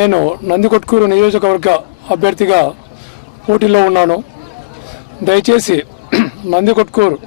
నేను నందికొట్కూరు నియోజకవర్గ అభ్యర్థిగా పోటీలో ఉన్నాను. దయచేసి నందికొట్కూరు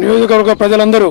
నియోజకవర్గ ప్రజలందరూ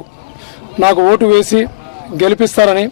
నాకు ఓటు వేసి గెలిపిస్తారని,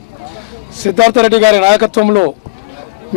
సిద్ధార్థరెడ్డి గారి నాయకత్వంలో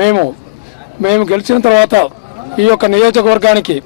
మేము గెలిచిన తర్వాత ఈ యొక్క నియోజకవర్గానికి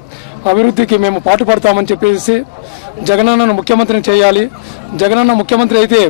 అభివృద్ధికి మేము పాటుపడతామని చెప్పేసి జగనన్నను ముఖ్యమంత్రిని చేయాలి. జగనన్న ముఖ్యమంత్రి అయితే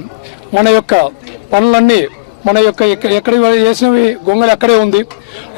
మన యొక్క పనులన్నీ మన యొక్క ఎక్కడ వేసినవి గొంగళి అక్కడే ఉంది.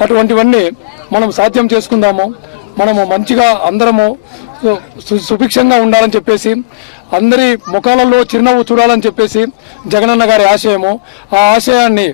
అటువంటివన్నీ మనం సాధ్యం చేసుకుందాము. మనము మంచిగా అందరము సుభిక్షంగా ఉండాలని చెప్పేసి, అందరి ముఖాలలో చిరునవ్వు చూడాలని చెప్పేసి జగనన్న గారి ఆశయము. ఆ ఆశయాన్ని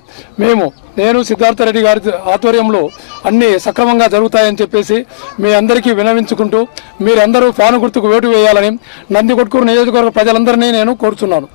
నేను సిద్ధార్థరెడ్డి గారి ఆధ్వర్యంలో అన్నీ సక్రమంగా జరుగుతాయని చెప్పేసి మీ అందరికీ వినవించుకుంటూ మీరందరూ ఫ్యాను గుర్తుకు ఓటు వేయాలని నందికొట్కూరు నియోజకవర్గ ప్రజలందరినీ నేను కోరుతున్నాను.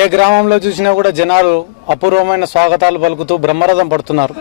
ఏ గ్రామంలో చూసినా కూడా జనాలు అపూర్వమైన స్వాగతాలు పలుకుతూ బ్రహ్మరథం పడుతున్నారు.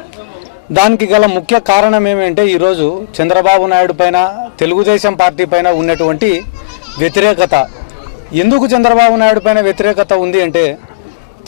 దానికి గల ముఖ్య కారణం ఏమంటే ఈరోజు చంద్రబాబు నాయుడు పైన, తెలుగుదేశం పార్టీ పైన ఉన్నటువంటి వ్యతిరేకత. ఎందుకు చంద్రబాబు నాయుడు పైన వ్యతిరేకత ఉంది అంటే,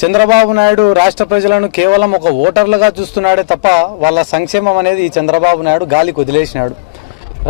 చంద్రబాబు నాయుడు రాష్ట్ర ప్రజలను కేవలం ఒక ఓటర్లుగా చూస్తున్నాడే తప్ప వాళ్ళ సంక్షేమం అనేది ఈ చంద్రబాబు నాయుడు గాలికి వదిలేసినాడు.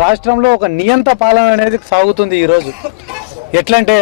రాష్ట్రంలో ఒక నియంత పాలన అనేది సాగుతుంది ఈరోజు. ఎట్లంటే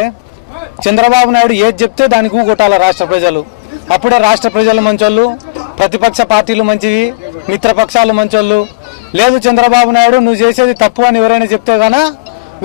చంద్రబాబు నాయుడు ఏది చెప్తే దానికి ఊగొట్టాల రాష్ట్ర ప్రజలు. అప్పుడే రాష్ట్ర ప్రజలు మంచోళ్ళు, ప్రతిపక్ష పార్టీలు మంచివి, మిత్రపక్షాలు మంచోళ్ళు. లేదు చంద్రబాబు నాయుడు నువ్వు చేసేది తప్పు అని ఎవరైనా చెప్తే గాన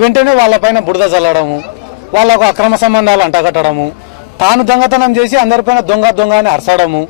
వెంటనే వాళ్ళపైన బురద చల్లడము, వాళ్ళకు అక్రమ సంబంధాలు అంటగట్టడము, తాను దొంగతనం చేసి అందరిపైన దొంగ అని అరసడము,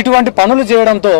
ఇటువంటి పనులు చేయడంతో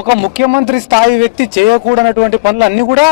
ఒక ముఖ్యమంత్రి స్థాయి వ్యక్తి చేయకూడనటువంటి పనులు అన్నీ కూడా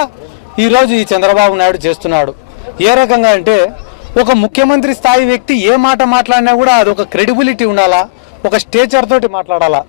ఈరోజు ఈ చంద్రబాబు నాయుడు చేస్తున్నాడు. ఏ రకంగా అంటే, ఒక ముఖ్యమంత్రి స్థాయి వ్యక్తి ఏ మాట మాట్లాడినా కూడా అది ఒక క్రెడిబిలిటీ ఉండాలా, ఒక స్టేచర్ తోటి మాట్లాడాలా.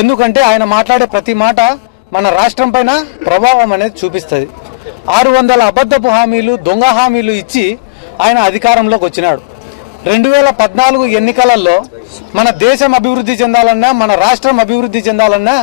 ఎందుకంటే ఆయన మాట్లాడే ప్రతి మాట మన రాష్ట్రం పైన ప్రభావం అనేది చూపిస్తుంది. 600 అబద్ధపు హామీలు, దొంగ హామీలు ఇచ్చి ఆయన అధికారంలోకి వచ్చినాడు. 2014 ఎన్నికలలో మన దేశం అభివృద్ధి చెందాలన్నా, మన రాష్ట్రం అభివృద్ధి చెందాలన్నా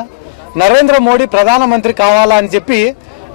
నరేంద్ర మోడీ ప్రధానమంత్రి కావాలా అని చెప్పి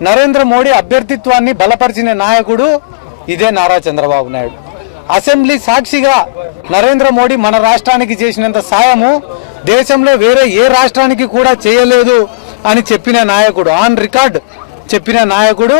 నరేంద్ర మోడీ అభ్యర్థిత్వాన్ని బలపరిచిన నాయకుడు ఇదే నారా చంద్రబాబు నాయుడు. అసెంబ్లీ సాక్షిగా నరేంద్ర మోడీ మన రాష్ట్రానికి చేసినంత సాయము దేశంలో వేరే ఏ రాష్ట్రానికి కూడా చేయలేదు అని చెప్పిన నాయకుడు, ఆన్ రికార్డ్ చెప్పిన నాయకుడు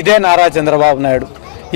ఇదే నారా చంద్రబాబు నాయుడు.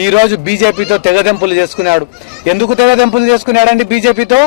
ఈరోజు బీజేపీతో తెగదెంపులు చేసుకున్నాడు. ఎందుకు తెగదెంపులు చేసుకున్నాడండి? బీజేపీతో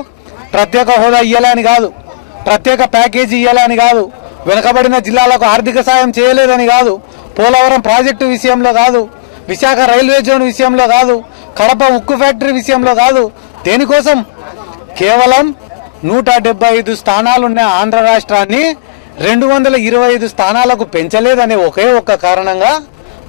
ప్రత్యేక హోదా ఇయ్యాలని కాదు, ప్రత్యేక ప్యాకేజీ ఇయ్యాలని కాదు, వెనుకబడిన జిల్లాలకు ఆర్థిక సాయం చేయలేదని కాదు, పోలవరం ప్రాజెక్టు విషయంలో కాదు, విశాఖ రైల్వే జోన్ విషయంలో కాదు, కడప ఉక్కు ఫ్యాక్టరీ విషయంలో కాదు. దేనికోసం? కేవలం 175 స్థానాలున్న ఆంధ్ర రాష్ట్రాన్ని 225 స్థానాలకు పెంచలేదనే ఒకే ఒక్క కారణంగా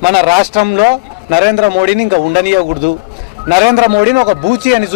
మన రాష్ట్రంలో నరేంద్ర మోడీని ఇంకా ఉండనీయకూడదు, నరేంద్ర మోడీని ఒక బూచి అని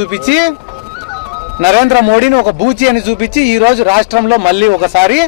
చూపించి ఈరోజు రాష్ట్రంలో మళ్ళీ ఒకసారి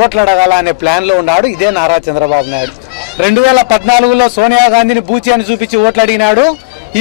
ఓట్లు అడగాల అనే ప్లాన్లో ఉన్నాడు ఇదే నారా చంద్రబాబు నాయుడు. 2014లో సోనియా గాంధీని బూచి అని చూపించి ఓట్లు అడిగినాడు.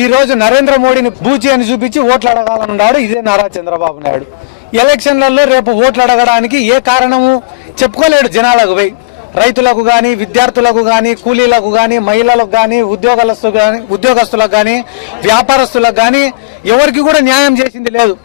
ఈ రోజు నరేంద్ర మోడీని బూచి అని చూపించి ఓట్లు అడగాలన్నాడు ఇదే నారా చంద్రబాబు నాయుడు. ఎలక్షన్లలో రేపు ఓట్లు అడగడానికి ఏ కారణము చెప్పుకోలేడు జనాలకు పోయి. రైతులకు కానీ, విద్యార్థులకు కానీ, కూలీలకు కానీ, మహిళలకు కానీ, ఉద్యోగస్తులకు కానీ, వ్యాపారస్తులకు కానీ ఎవరికి కూడా న్యాయం చేసింది లేదు.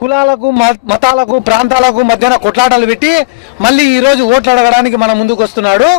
కులాలకు, మతాలకు, ప్రాంతాలకు మధ్యన కొట్లాటలు పెట్టి మళ్ళీ ఈరోజు ఓట్లు అడగడానికి మన ముందుకు వస్తున్నాడు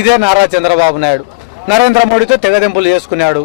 ఇదే నారా చంద్రబాబు నాయుడు. నరేంద్ర మోడీతో తెగదెంపులు చేసుకున్నాడు,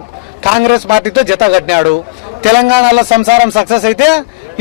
కాంగ్రెస్ పార్టీతో జత కట్టినాడు. తెలంగాణలో సంసారం సక్సెస్ అయితే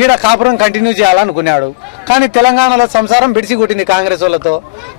ఈడ కాపురం కంటిన్యూ చేయాలనుకున్నాడు. కానీ తెలంగాణలో సంసారం బిడిసి కొట్టింది కాంగ్రెస్ వాళ్ళతో,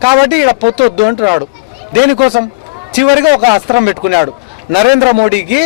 కాబట్టి ఈడ పొత్తు వద్దు అంటున్నాడు. దేనికోసం? చివరిగా ఒక అస్త్రం పెట్టుకున్నాడు. నరేంద్ర మోడీకి,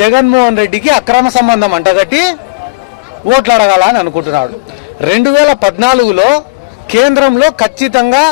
జగన్మోహన్ రెడ్డికి అక్రమ సంబంధం అంటగట్టి ఓట్లు అడగాలని అనుకుంటున్నాడు. 2014లో కేంద్రంలో ఖచ్చితంగా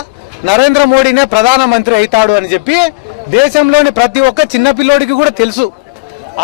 నరేంద్ర మోడీనే ప్రధానమంత్రి అవుతాడు అని చెప్పి దేశంలోని ప్రతి ఒక్క చిన్నపిల్లోడికి కూడా తెలుసు.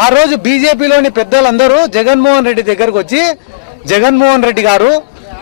ఆ రోజు బీజేపీలోని పెద్దలందరూ జగన్మోహన్ రెడ్డి దగ్గరకు వచ్చి, జగన్మోహన్ రెడ్డి గారు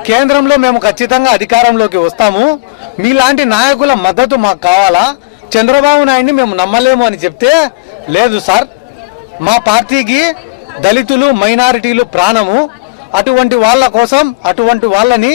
కేంద్రంలో మేము ఖచ్చితంగా అధికారంలోకి వస్తాము, మీలాంటి నాయకుల మద్దతు మాకు కావాలా, చంద్రబాబు నాయుడిని మేము నమ్మలేము అని చెప్తే, లేదు సార్ మా పార్టీకి దళితులు, మైనారిటీలు ప్రాణము, అటువంటి వాళ్ళ కోసం, అటువంటి వాళ్ళని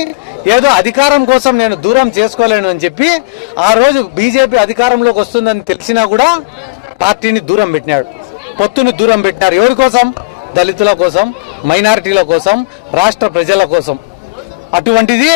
ఏదో అధికారం కోసం నేను దూరం చేసుకోలేను అని చెప్పి ఆ రోజు బీజేపీ అధికారంలోకి వస్తుందని తెలిసినా కూడా పార్టీని దూరం పెట్టినాడు, పొత్తుని దూరం పెట్టినారు. ఎవరి కోసం? దళితుల కోసం, మైనారిటీల కోసం, రాష్ట్ర ప్రజల కోసం. అటువంటిది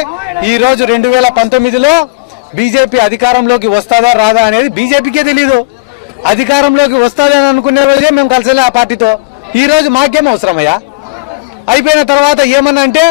ఈరోజు 2019లో బీజేపీ అధికారంలోకి వస్తుందా రాదా అనేది బీజేపీకే తెలీదు. అధికారంలోకి వస్తుందని అనుకునే రోజే మేము కలిసలే ఆ పార్టీతో. ఈ రోజు మాకేం అవసరమయ్యా? అయిపోయిన తర్వాత ఏమన్నా అంటే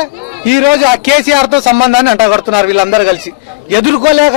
ఈ రోజు ఆ కేసీఆర్తో సంబంధాన్ని అంటగడుతున్నారు వీళ్ళందరూ కలిసి. ఎదుర్కోలేక,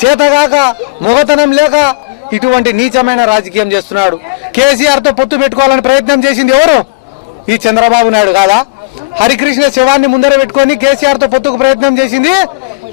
చేతగాక, మొగతనం లేక ఇటువంటి నీచమైన రాజకీయం చేస్తున్నాడు. కేసీఆర్తో పొత్తు పెట్టుకోవాలని ప్రయత్నం చేసింది ఎవరు? ఈ చంద్రబాబు నాయుడు కాదా? హరికృష్ణ శవాన్ని ముందర పెట్టుకొని కేసీఆర్తో పొత్తుకు ప్రయత్నం చేసింది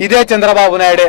ఇదే చంద్రబాబు నాయుడే.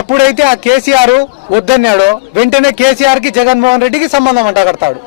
ఎప్పుడైతే ఆ కేసీఆర్ వద్దన్నాడో వెంటనే కేసీఆర్కి జగన్మోహన్ రెడ్డికి సంబంధం అంటగడతాడు.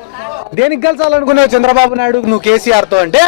దేనికి కలిసాలనుకున్నావు చంద్రబాబు నాయుడు నువ్వు కేసీఆర్తో అంటే?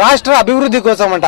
రాష్ట్ర అభివృద్ధి కోసం అంట.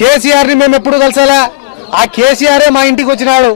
కేసీఆర్ని మేము ఎప్పుడు కలిసాలా? ఆ కేసీఆరే మా ఇంటికి వచ్చినాడు.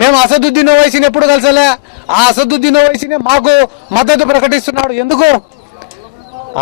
మేము అసదుద్దీన్ ఓవైసీని ఎప్పుడు కలిసాలా? ఆ అసదుద్దీన్ ఓవైసీనే మాకు మద్దతు ప్రకటిస్తున్నాడు. ఎందుకు?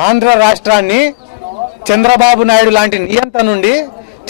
ఆంధ్ర రాష్ట్రాన్ని చంద్రబాబు నాయుడు లాంటి నియంత నుండి,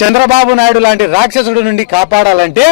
చంద్రబాబు నాయుడు లాంటి రాక్షసుడి నుండి కాపాడాలంటే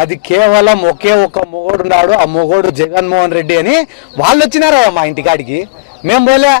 అది కేవలం ఒకే ఒక్క మొగోడు ఉన్నాడు. ఆ మొగోడు జగన్మోహన్ రెడ్డి అని వాళ్ళు వచ్చినారా మా ఇంటికాడికి? మేము పోలే.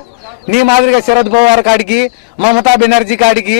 నీ మాదిరిగా శరద్ పవార్ కాడికి, మమతా బెనర్జీ కాడికి,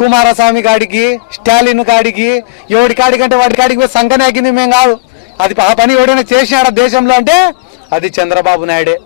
కుమారస్వామి కాడికి, స్టాలిన్ కాడికి, ఎవడి కాడికంటే వాడి కాడికి పోయి సంకనాకింది మేము కాదు. అది ఆ పని ఎవడైనా చేసినాడా దేశంలో అంటే అది చంద్రబాబు నాయుడే.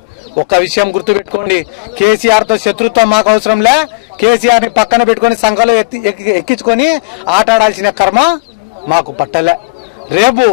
ఒక్క విషయం గుర్తుపెట్టుకోండి, కేసీఆర్తో శత్రుత్వం మాకు అవసరంలే. కేసీఆర్ని పక్కన పెట్టుకొని సంఘంలో ఎక్కించుకొని ఆటాడాల్సిన కర్మ మాకు పట్టలే. రేపు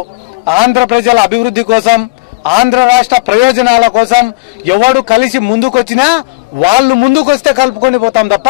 ఆంధ్ర ప్రజల అభివృద్ధి కోసం, ఆంధ్ర రాష్ట్ర ప్రయోజనాల కోసం ఎవడు కలిసి ముందుకొచ్చినా వాళ్ళు ముందుకొస్తే కలుపుకొని పోతాం తప్ప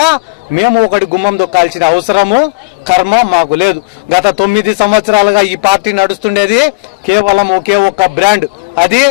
మేము ఒకటి గుమ్మం దొక్కాల్సిన అవసరము, కర్మ మాకు లేదు. గత 9 సంవత్సరాలుగా ఈ పార్టీ నడుస్తుండేది కేవలం ఒకే ఒక్క బ్రాండ్, అది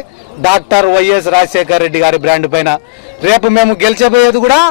డాక్టర్ వైఎస్ రాజశేఖర్ రెడ్డి గారి బ్రాండ్ పైన. రేపు మేము గెలిచబోయేది కూడా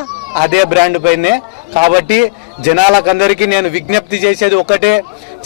అదే బ్రాండ్ పైనే. కాబట్టి జనాలకందరికీ నేను విజ్ఞప్తి చేసేది ఒకటే,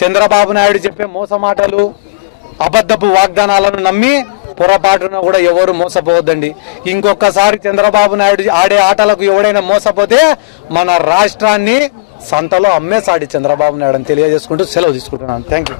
చంద్రబాబు నాయుడు చెప్పే మోసమాటలు, అబద్ధపు వాగ్దానాలను నమ్మి పొరపాటున కూడా ఎవరు మోసపోవద్దండి. ఇంకొకసారి చంద్రబాబు నాయుడు ఆడే ఆటలకు ఎవడైనా మోసపోతే మన రాష్ట్రాన్ని సంతలో అమ్మేసాడి చంద్రబాబు నాయుడు అని తెలియజేసుకుంటూ సెలవు తీసుకుంటున్నాను. Thank you.